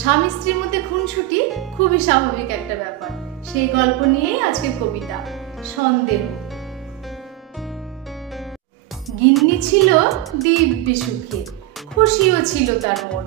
স্বামী স্ত্রীর মধ্যে খুনসুটি খুবই স্বাভাবিক একটা ব্যাপার। সেই গল্প নিয়েই আজকের কবিতা সন্দেহ। গিন্নি ছিল দিব্যি সুখে, খুশিও ছিল তার মন।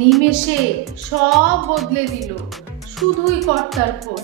নিমেষে সব বদলে দিল শুধুই কর্তার ফোন।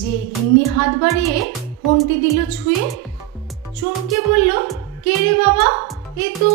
যে গিন্নি হাত বাড়িয়ে ফোনটি দিল ছুঁয়ে, চমকে বলল, কে রে বাবা, এ তো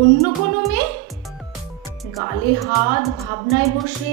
অন্য কোনো মেয়ে। গালে হাত ভাবনায় বসে,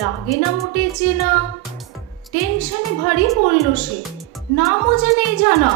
লাগে না মোটে চেনা। টেনশনে ভারী পড়ল সে, নামও যে নেই জানা।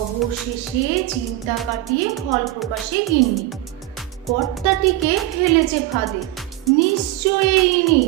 অবশেষে চিন্তা কাটিয়ে ফল প্রকাশে গিন্নি কর্তাটিকে ফেলেছে ফাঁদে, নিশ্চয়ই ইনি।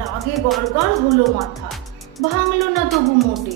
রাগে গড়গড় হলো মাথা, ভাঙলো না তবু মোটে।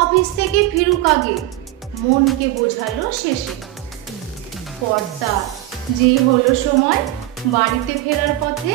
অফিস থেকে ফিরুক আগে, মনকে বোঝালো শেষে। কর্তা যেই হলো সময় বাড়িতে ফেরার পথে,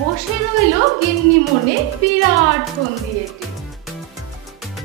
বসে রইল গিন্নি মনে বিরাট ফন্দি এঁটে।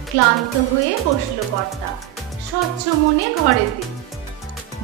ক্লান্ত হয়ে বসলো কর্তা স্বচ্ছ মনে ঘরেতে।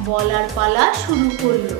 বলার পালা শুরু করলো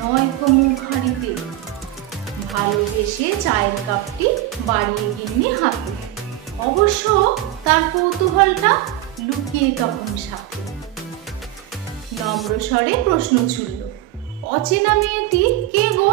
নয়কো মুখ হাঁড়িতে। ভালোবেসে চায়ের কাপটি বাড়িয়ে গিন্নি হাতে, অবশ্য তার কৌতূহলটা লুকিয়ে তখন সাথে। নম্র স্বরে প্রশ্ন ছুড়ল, অচেনা মেয়েটি কে গো?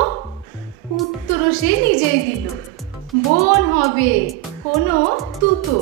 উত্তরও সে নিজেই দিল, বোন হবে কোনো তুতো।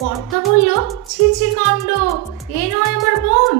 কর্তা বলল, ছি ছি কাণ্ড, এ নয় আমার বোন।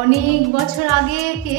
অনেক বছর আগে একে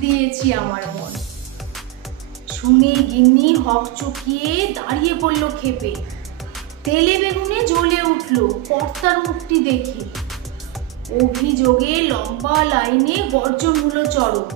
দিয়েছি আমার মন। শুনে গিন্নি হক চুকিয়ে দাঁড়িয়ে পড়ল ক্ষেপে। তেলে বেগুনে জ্বলে উঠল কর্তার মুখটি দেখে। অভিযোগে লম্বা লাইনে গর্জন হলো চরম।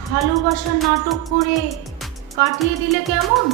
ভালোবাসার নাটক করে কাটিয়ে দিলে কেমন?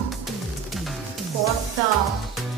কর্তা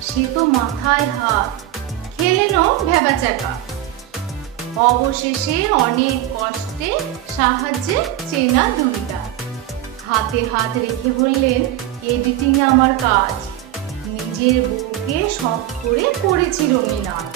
সে তো মাথায় হাত, খেলেন ভেবাচাকা। অবশেষে অনেক কষ্টে সাহায্যে চেনা দুইটা। হাতে হাত রেখে বললেন, এডিটিং আমার কাজ, নিজের বউকে শখ করে করেছি রঙিন আজ।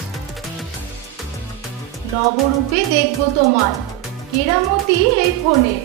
নবরূপে দেখবো তোমার কেরামতি এই ফোনে,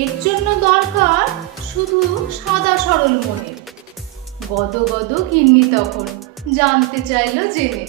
এর জন্য দরকার শুধু সাদা সরল মনে। গদ গদ গিন্নি তখন জানতে চাইলো জেনে,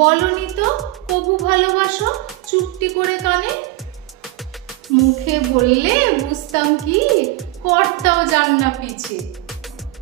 বলনি তো কবু ভালোবাসো চুপটি করে কানে। মুখে বললে বুঝতাম কি, কর্তাও জান না পিছে।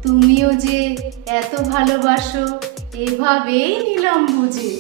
তুমিও যে এত ভালোবাসো এভাবেই নিলাম বুঝে।